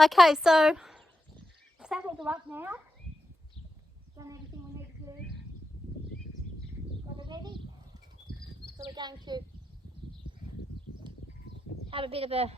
Okay, so saddles are up now. Done everything we need to do. Got it ready. So we're going to have a bit of a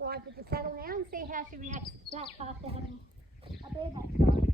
ride with the saddle now and see how she reacts to that after having a bareback ride.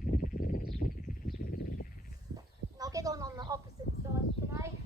And I'll get on the opposite side today.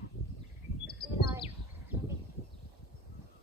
Even though I'm a bit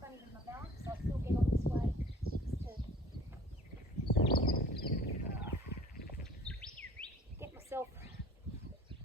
funny with my balance, I'll still get on this way just to get myself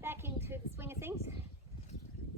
back into the swing of things.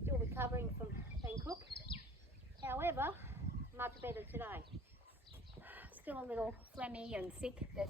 Still recovering from being cooked. However, much better today. Still a little phlegmy and sick, but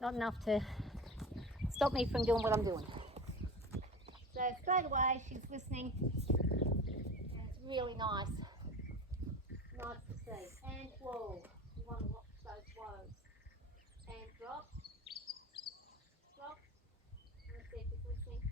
not enough to stop me from doing what I'm doing. So straight away she's listening, and it's really nice. Nice to see. And whoa, you want to watch those flows. And drop, drop. Let's see if she's listening.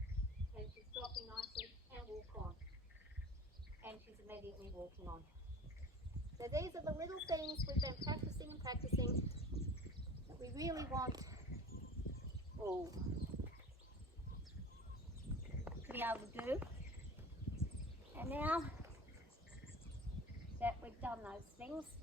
And she's dropping nicely and walk on. And she's immediately walking on. So these are the little things we've been practicing and practicing that we really want to be able to do. And now that we've done those things,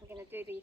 we're going to do the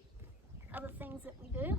other things that we do.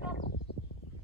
Drop,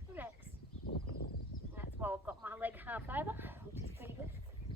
relax. And that's why I've got my leg half over, which is pretty good.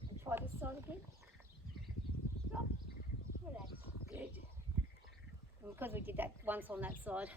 And try this side again. Drop, relax. Good. And because we did that once on that side,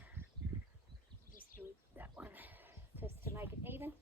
just do that one just to make it even.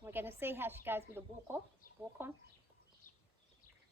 We're going to see how she goes with a walk on, walk on,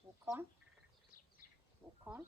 walk on, walk on,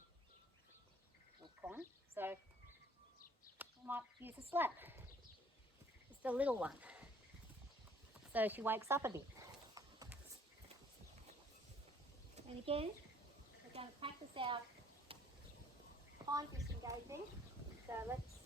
walk on. So we might use a slap, just a little one, so she wakes up a bit. And again, we're going to practice our hind disengaging. So let's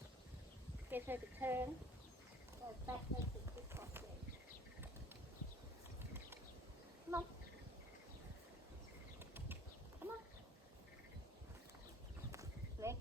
get her to turn those back legs and sit across there. Come on. Come on. Leg,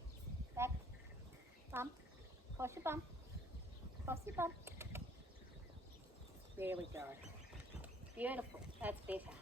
back, bum, cross your bum, cross your bum. There we go. Beautiful. That's better.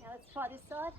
Now let's try this side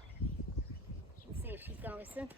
and see if she's going to listen.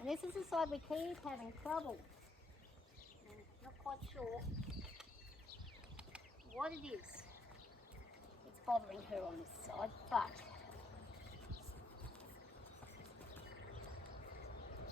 And this is the side we keep having trouble. I'm not quite sure what it is that's bothering her on this side, but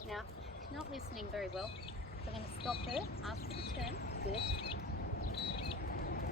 now she's not listening very well. So I'm going to stop her, ask her to turn. Good.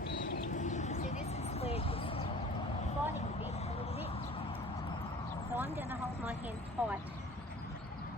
You see, this is where she's fighting a little bit. So I'm going to hold my hand tight.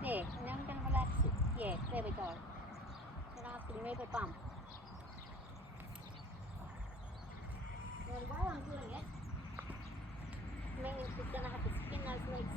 There, and now I'm going to relax it. Yeah, there we go. Then ask her to move her bum. Now the way I'm doing it means she's going to have to spin those legs.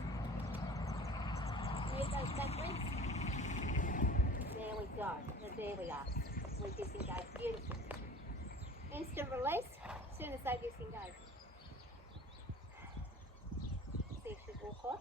Move those back legs. There we go. Now there we are. We disengage. Beautiful. Instant release as soon as they disengage. See if she walk on.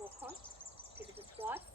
Walk on. Give it a twice.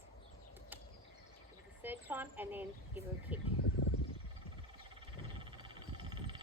Give it a third time and then give her a kick.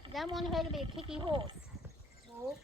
You don't want her to be a kicky horse. Walk.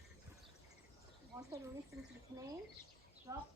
You want her to listen to the command. Drop.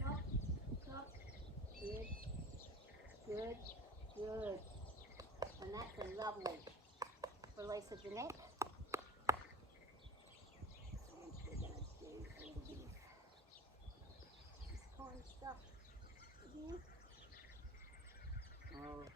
Drop. Drop. Good. Good. Good. And that's a lovely release of the neck. And we're going to do a little bit of this kind of stuff here. Oh,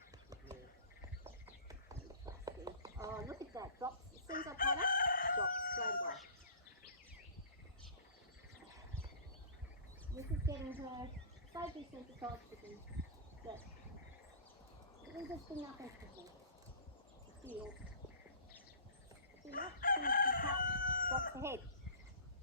yeah. Oh, look at that. Drops. As soon as I pat her, drops straight away. This is getting her so desensitized to things that it will just be nothing to her. To feel. See that? As soon as she taps, drops her head.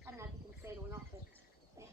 I don't know if you can see it or not, but yeah.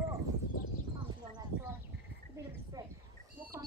Oh, let's be clumsy on that side. A bit of a stretch. Walk on.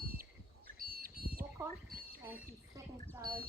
Walk on. And she's second toe.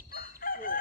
Yeah.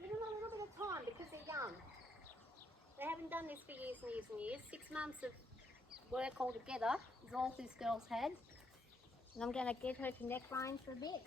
Give them a little bit of time because they're young. They haven't done this for years and years and years. 6 months of work all together is all this girl's had. And I'm going to get her to neck range for a bit.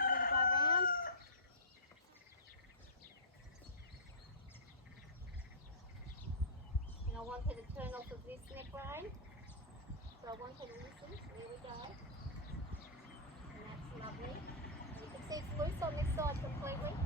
I'm going to go round. And I want her to turn off of this neck range. So I want her to listen. There we go. And that's lovely. And you can see it's loose on this side completely.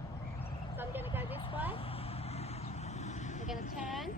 So I'm going to go this way. We're going to turn.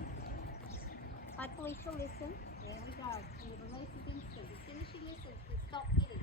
Hopefully she'll listen. There we go. And the release is instant. As soon as she listens, we stop hitting.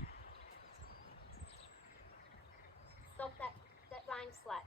Stop that range slap.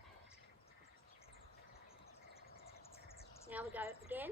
Now we go again.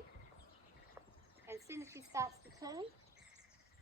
And as soon as she starts to turn,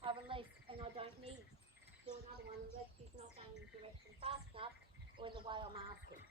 I release, and I don't need to do another one unless she's not going in the direction fast enough or in the way I'm asking.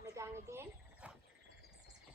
And we're going again.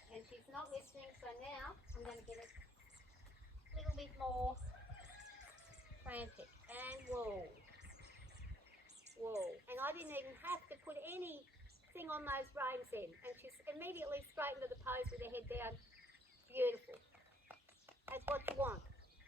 And she's not listening, so now I'm going to get it a little bit more frantic. And whoa. Whoa. And I didn't even have to put anything on those reins then. And she's immediately straight into the pose with her head down. Beautiful. That's what you want.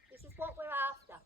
This is what we're after.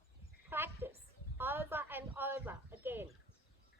Practice over and over again.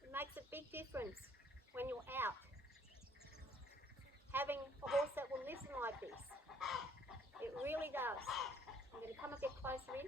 It makes a big difference when you're out. Having a horse that will listen like this. It really does. I'm going to come a bit closer in.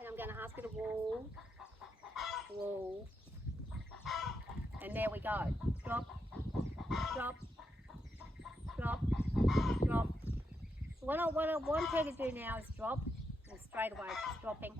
And I'm going to ask her to wall. Wall. And there we go. Drop. Drop. Drop. Drop. What I want her to do now is drop. And straight away she's dropping.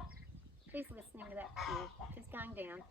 She's listening to that cue. She's going down.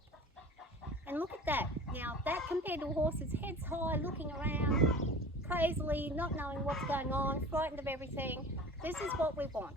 And look at that. Now that compared to a horse's head's high, looking around crazily, not knowing what's going on, frightened of everything. This is what we want.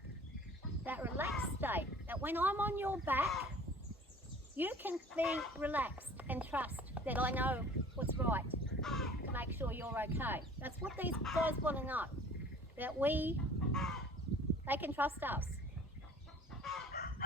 That relaxed state. That when I'm on your back, you can be relaxed and trust that I know what's right to make sure you're okay. That's what these guys want to know. That they can trust us.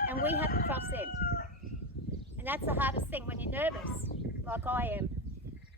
And we have to trust them. And that's the hardest thing when you're nervous, like I am.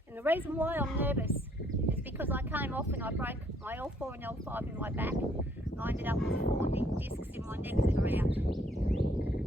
And the reason why I'm nervous is because I came off and I broke my L4 and L5 in my back. And I ended up with 4 discs in my neck that are out.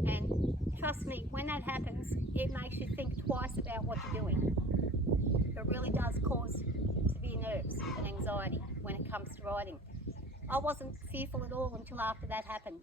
And trust me, when that happens, it makes you think twice about what you're doing. It really does cause severe nerves and anxiety when it comes to riding. I wasn't fearful at all until after that happened.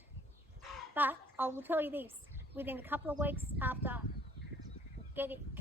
But I will tell you this, within a couple of weeks after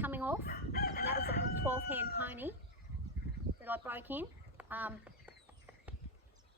coming off, and that was a 12-hand pony that I broke in.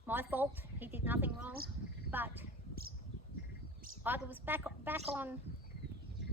My fault, he did nothing wrong, but I was back on.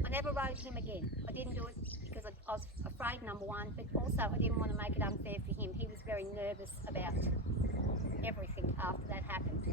I never rode him again. I didn't do it because I was afraid, number one, but also I didn't want to make it unfair for him. He was very nervous about everything after that happened.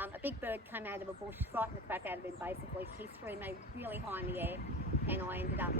A big bird came out of a bush, frightened the crap out of him basically. He threw me really high in the air and I ended up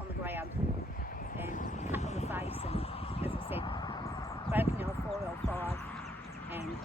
on the ground and cut on the face and, as I said, broken L4, L5 and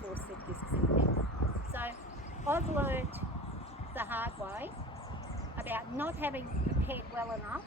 4 slip discs in the neck. So I've learnt the hard way about not having prepared well enough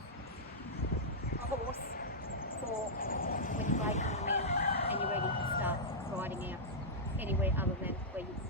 a horse for when you're breaking them in and you're ready to start riding out anywhere other than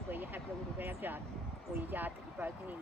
where you have your little round yard or your yard that you've broken in.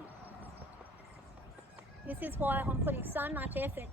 This is why I'm putting so much effort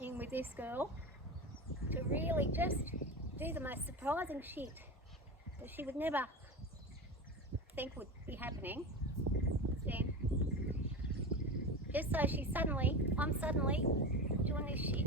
in with this girl to really just do the most surprising shit that she would never think would be happening. Stand. Just so I'm suddenly doing this shit.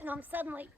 And I'm suddenly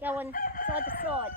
going side to side.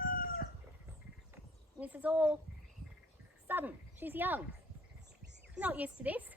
And this is all sudden. She's young. She's not used to this.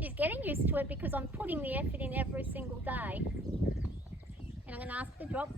She's getting used to it because I'm putting the effort in every single day. And I'm going to ask her to drop.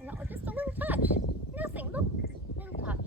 And just a little touch. Nothing. Look. Little touch.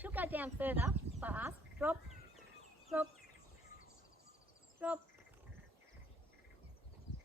She'll go down further if I ask. Drop. Drop. Drop.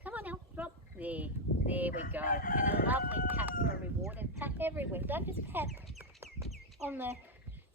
Come on now. Drop. There. There we go. And a lovely pat for a reward. And pat everywhere. Don't just pat on the...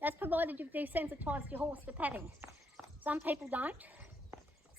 That's provided you've desensitized your horse to patting. Some people don't.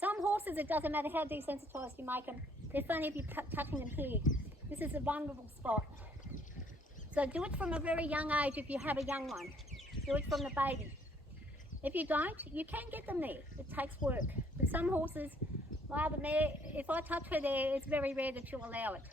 Some horses, it doesn't matter how desensitised you make them, they're funny if you're touching them here. This is a vulnerable spot. So do it from a very young age if you have a young one. Do it from the baby. If you don't, you can get them there. It takes work. But some horses, my other mare, if I touch her there, it's very rare that she'll allow it.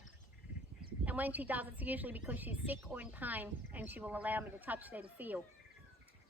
And when she does, it's usually because she's sick or in pain and she will allow me to touch there to feel.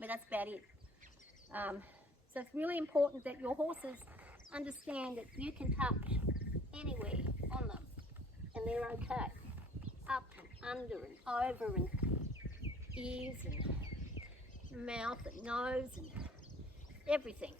But that's about it. So it's really important that your horses understand that you can touch anywhere on them and they're okay. Up and under and over and ears and mouth and nose and everything.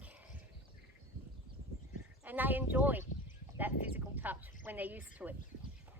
And they enjoy that physical touch when they're used to it.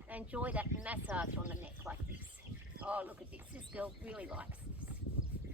They enjoy that massage on the neck like this. Oh, look at this. This girl really likes this.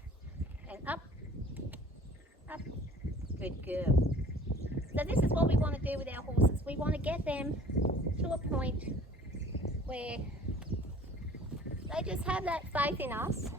And up, up. Good girl. So this is what we want to do with our horses. We want to get them to a point where they just have that faith in us.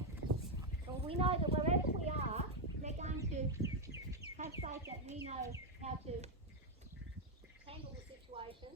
And we know that wherever we are, they're going to have faith that we know how to handle the situation.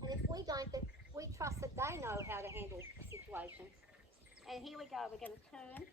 And if we don't, that we trust that they know how to handle the situation. And here we go, we're going to turn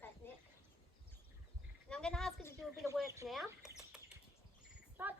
that neck. Now I'm going to ask her to do a bit of work now, but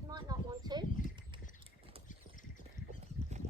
you might not want to.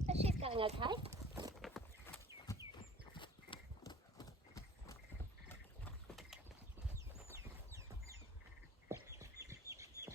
But she's going okay.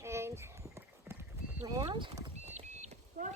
And round, drop.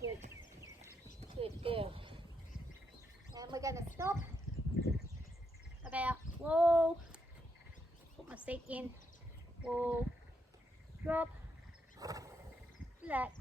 Good, good girl. And we're going to stop about, whoa, put my seat in, whoa, drop, relax,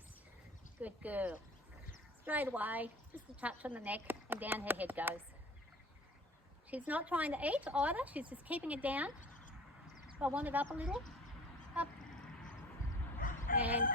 good girl. Straight away, just a touch on the neck and down her head goes. She's not trying to eat either, she's just keeping it down. If I want it up a little, up, and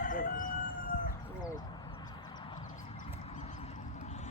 whoa.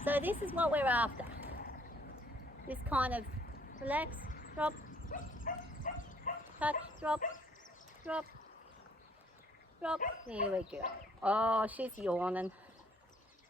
So this is what we're after. This kind of relax, drop, touch, drop, drop, drop. There we go. Oh, she's yawning.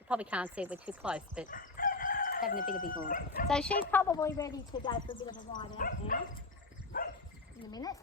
Probably can't see, but she's close, but having a bit of a yawn. So she's probably ready to go for a bit of a ride out now in a minute.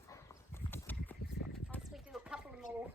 Once we do a couple more.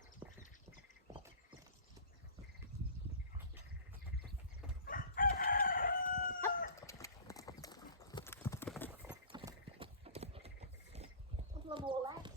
A couple more laps.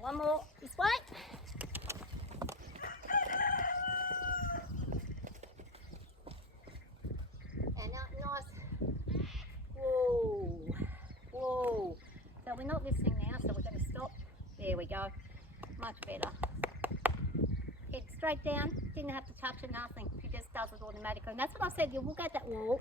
One more this way. And up nice. Whoa, whoa. So we're not listening now, so we're going to stop. There we go. Much better. Head straight down. Didn't have to touch it, nothing. She just does it automatically. And that's what I said. You'll look at that wall.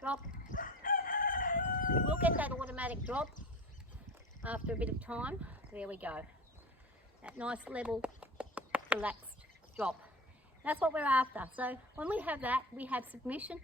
Drop. We'll get that automatic drop after a bit of time. There we go. That nice level, relaxed drop. That's what we're after. So when we have that, we have submission.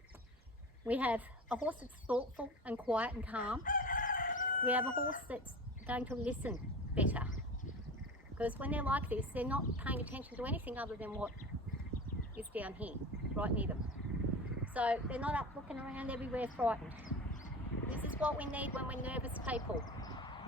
We have a horse that's thoughtful and quiet and calm. We have a horse that's going to listen better. Because when they're like this, they're not paying attention to anything other than what is down here, right near them. So they're not up looking around everywhere frightened. This is what we need when we're nervous people.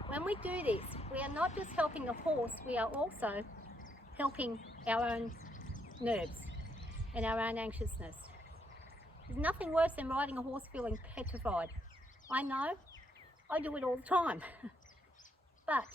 When we do this, we are not just helping the horse, we are also helping our own nerves and our own anxiousness. There's nothing worse than riding a horse feeling petrified. I know, I do it all the time. But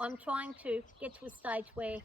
I'm trying to get to a stage where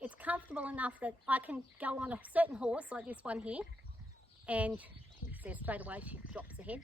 it's comfortable enough that I can go on a certain horse, like this one here, and you see straight away she drops her head.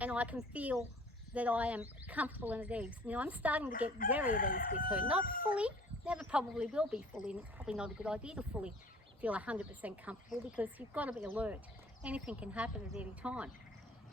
And I can feel that I am comfortable and at ease. You know, I'm starting to get very at ease with her. Not fully, never probably will be fully, and it's probably not a good idea to fully feel 100% comfortable, because you've got to be alert. Anything can happen at any time.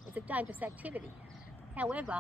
It's a dangerous activity. However,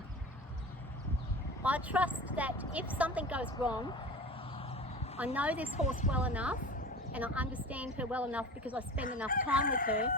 I trust that if something goes wrong, I know this horse well enough and I understand her well enough because I spend enough time with her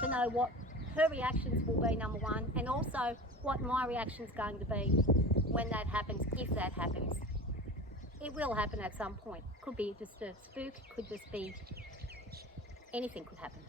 to know what her reactions will be, number one, and also what my reaction's going to be when that happens, if that happens. It will happen at some point. Could be just a spook, could just be anything could happen.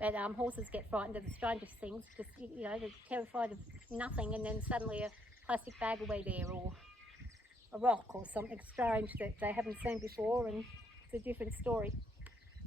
But horses get frightened of the strangest things, just, you know, they're terrified of nothing, and then suddenly a plastic bag will be there, or a rock or something strange that they haven't seen before, and it's a different story.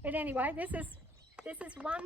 But anyway, this is one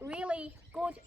really good,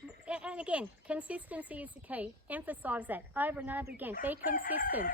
and again, consistency is the key. Emphasise that over and over again. Be consistent.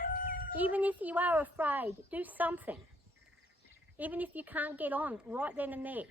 Even if you are afraid, do something. Even if you can't get on right then and there.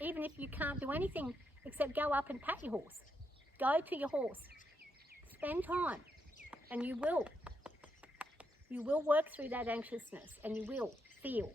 Even if you can't do anything except go up and pat your horse. Go to your horse. Spend time, and you will. You will work through that anxiousness, and you will feel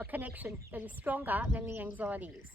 a connection that is stronger than the anxiety is.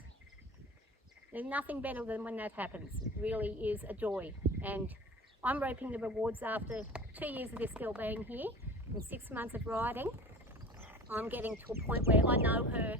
There's nothing better than when that happens. It really is a joy. And I'm reaping the rewards after 2 years of this girl being here and 6 months of riding. I'm getting to a point where I know her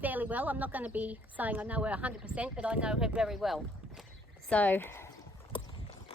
fairly well. I'm not going to be saying I know her 100%, but I know her very well. So,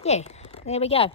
yeah, there we go.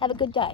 Have a good day.